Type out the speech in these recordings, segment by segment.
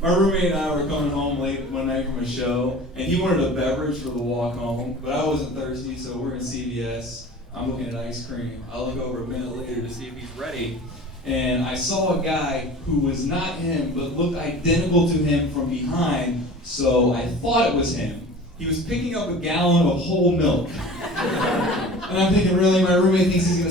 My roommate and I were coming home late one night from a show, and he wanted a beverage for the walk home, but I wasn't thirsty, so we're in CVS. I'm looking at ice cream. I look over a minute later to see if he's ready, and I saw a guy who was not him, but looked identical to him from behind, so I thought it was him. He was picking up a gallon of whole milk. And I'm thinking, really, my roommate thinks he's gonna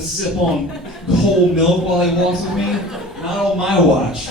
sip on whole milk while he walks with me? Not on my watch.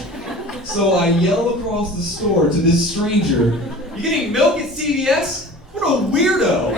So I yell across the store to this stranger, "You getting milk at CVS? What a weirdo!"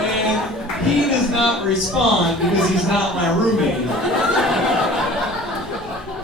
And he does not respond because he's not my roommate.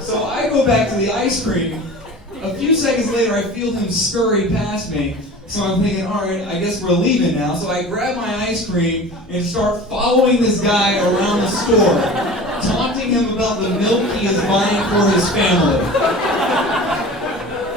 So I go back to the ice cream. A few seconds later, I feel him scurry past me. So I'm thinking, all right, I guess we're leaving now. So I grab my ice cream and start following this guy around the store, taunting him about the milk he is buying for his family.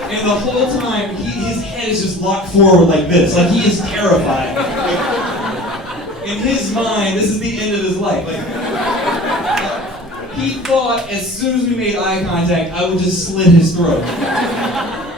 And the whole time, his head is just locked forward like this, like he is terrified. In his mind, this is the end of his life. He thought as soon as we made eye contact, I would just slit his throat.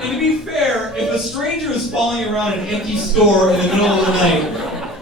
And to be fair, if a stranger is following around an empty store in the middle of the night,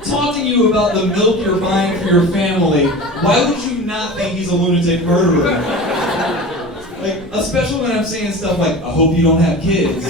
taunting you about the milk you're buying for your family, why would you not think he's a lunatic murderer? Like, especially when I'm saying stuff like, "I hope you don't have kids."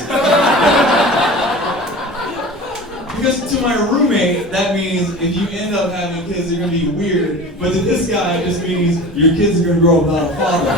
Because to my roommate, that means if you end up having kids, they're going to be weird. But to this guy, it just means your kids are going to grow up without a father.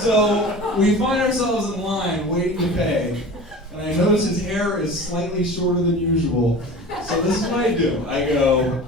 So we find ourselves in line waiting to pay. And I notice his hair is slightly shorter than usual. So this is what I do. I go,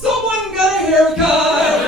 "Someone got a haircut!"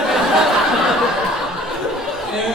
And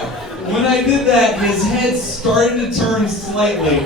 when I did that, his head started to turn slightly,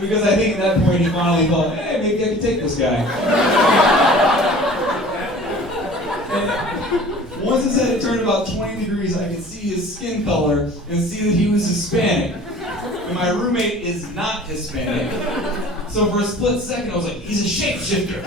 because I think at that point he finally thought, "Hey, maybe I can take this guy." And once his head had turned about 20 degrees, I could see his skin color and see that he was Hispanic. And my roommate is not Hispanic. So for a split second, I was like, "He's a shapeshifter."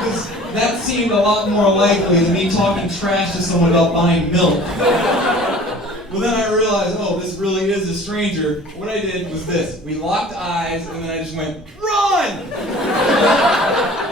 Because that seemed a lot more likely than me talking trash to someone about buying milk. Well, then I realized, oh, this really is a stranger. What I did was this. We locked eyes, and then I just went, "Run!"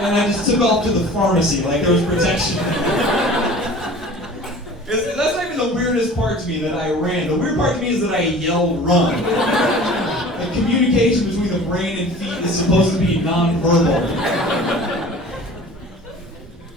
And I just took off to the pharmacy like there was protection. That's not even the weirdest part to me, that I ran. The weird part to me is that I yelled, "Run!" The communication between the brain and feet is supposed to be nonverbal.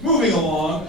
Moving along,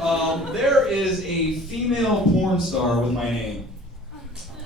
there is a female porn star with my name.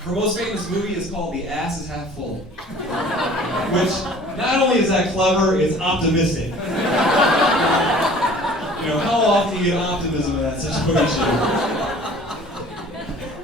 Her most famous movie is called "The Ass is Half Full," which not only is that clever, it's optimistic. You know, how often do you get optimism in that situation?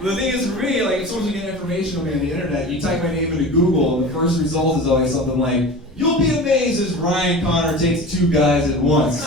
The thing is, for me, like, if someone's getting information on me on the internet, you type my name into Google, and the first result is always something like, "You'll be amazed as Ryan Connor takes 2 guys at once."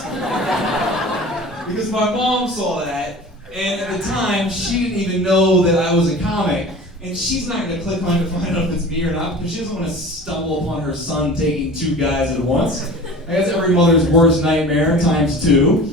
Because my mom saw that, and at the time, she didn't even know that I was a comic. And she's not going to click on it to find out if it's me or not, because she doesn't want to stumble upon her son taking 2 guys at once. I guess every mother's worst nightmare times 2.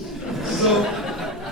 So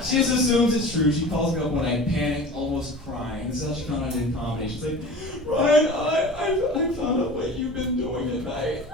she just assumes it's true. She calls me up one night, panicked, almost crying. This is how she found out I did comedy. She's like, "Ryan, I found out what you've been doing at night."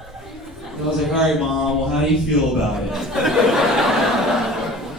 And I was like, "All right, Mom, well, how do you feel about it?"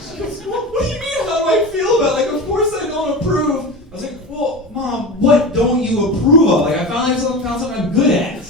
She goes, "What do you mean, how do I feel about it? Like, of course I don't approve." I was like, "Well, Mom, what don't you approve of? Like, I found something I'm good at.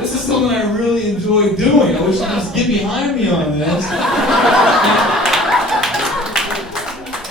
This is something I really enjoy doing. I wish you'd just get behind me on this."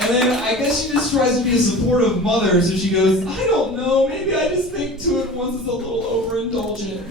And then I guess she just tries to be a supportive mother, so she goes, "I don't know, maybe I just think 2 at once is a little overindulgent."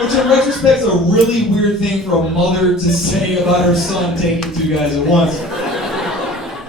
Which in retrospect is a really weird thing for a mother to say about her son taking 2 guys at once.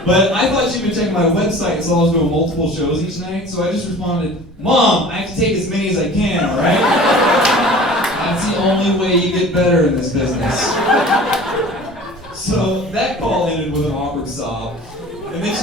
But I thought she'd been checking my website, so I was doing multiple shows each night, so I just responded, "Mom, I have to take as many as I can, all right? That's the only way you get better in this business." So that call ended with an awkward sob. And then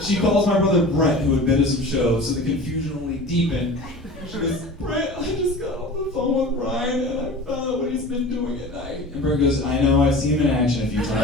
she calls my brother Brent, who had been to some shows, so the confusion only deepened. She goes, "Brent, I just got off the phone with Ryan, and I found out what he's been doing at night." And Brent goes, "I know, I've seen him in action a few times."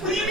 What do you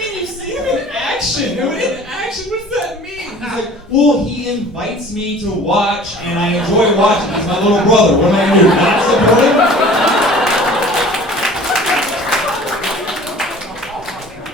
action. And in action, what does that mean? He's like, well, he invites me to watch, and I enjoy watching. He's my little brother. What am I going to do? Not support him?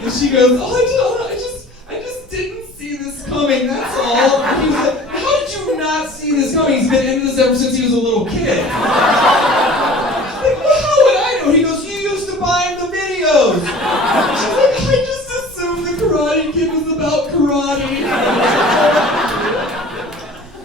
And she goes, oh, I just didn't see this coming, that's all. And he was like, how did you not see this coming? He's been into this ever since he was a little kid. She's like, well, how would I know? He goes, you used to buy him the videos. She's like, I just assumed the Karate Kid was about karate.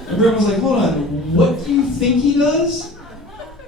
And Britt was like, hold on, what do you think he does?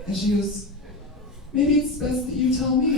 And she goes, maybe it's best that you tell me.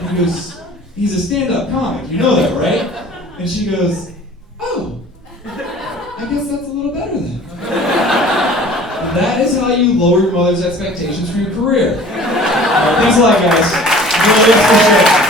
And he goes, he's a stand-up comic, you know that, right? And she goes, oh, I guess that's a little better then. And that is how you lower your mother's expectations for your career. All right, thanks a lot, guys. Really appreciate it.